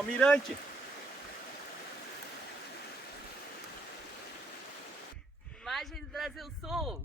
o mirante. Imagens do Brasil Sul.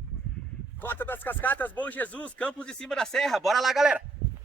Rota das Cascatas, Bom Jesus, Campos de Cima da Serra. Bora lá, galera.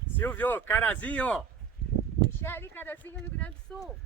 Silvio, Carazinho. Michele, Carazinho, Rio Grande do Sul.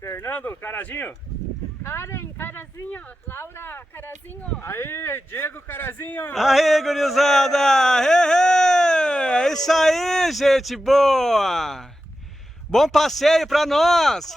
Fernando, Carazinho. Karen, Carazinho. Laura, Carazinho. Aí, Diego, Carazinho. Aí, gurizada! É isso aí, gente boa! Bom passeio pra nós!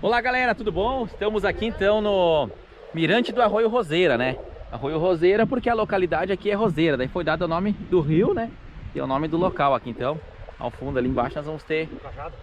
Olá, galera, tudo bom? Estamos aqui então no mirante do Arroio Roseira, né? Arroio Roseira porque a localidade aqui é Roseira, daí foi dado o nome do rio, né? E é o nome do local aqui então. Ao fundo ali embaixo nós vamos ter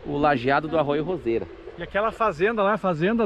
o lajeado do Arroio Roseira. E aquela fazenda lá, Fazenda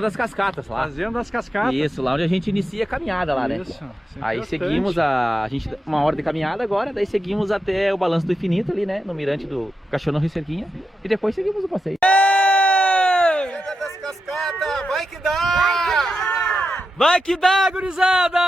das Cascatas lá. Fazenda das Cascatas. Isso, lá onde a gente inicia a caminhada lá, né? Isso é Aí importante. seguimos a gente uma hora de caminhada agora, daí seguimos até o Balanço do Infinito ali, né? No mirante do Cachoeirão, Rio Cerquinha. E depois seguimos o passeio. Fazenda das Cascatas, vai que dá! Vai que dá, gurizada!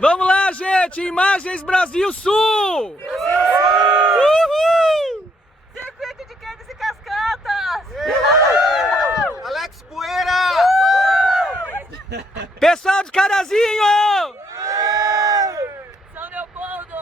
Vamos lá, gente! Imagens Brasil Sul! Uhul! Circuito de Cânions e Cascatas. Alex Poeira! Pessoal de Carazinho! São Leopoldo.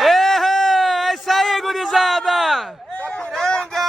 É isso aí, gurizada! Sapiranga!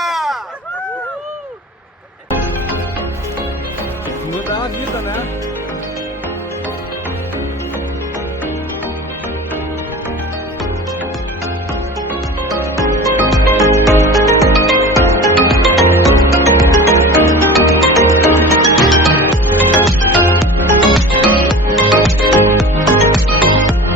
Tem que mudar a vida, né?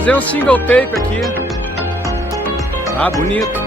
fazer um single tape aqui. Ah, bonito.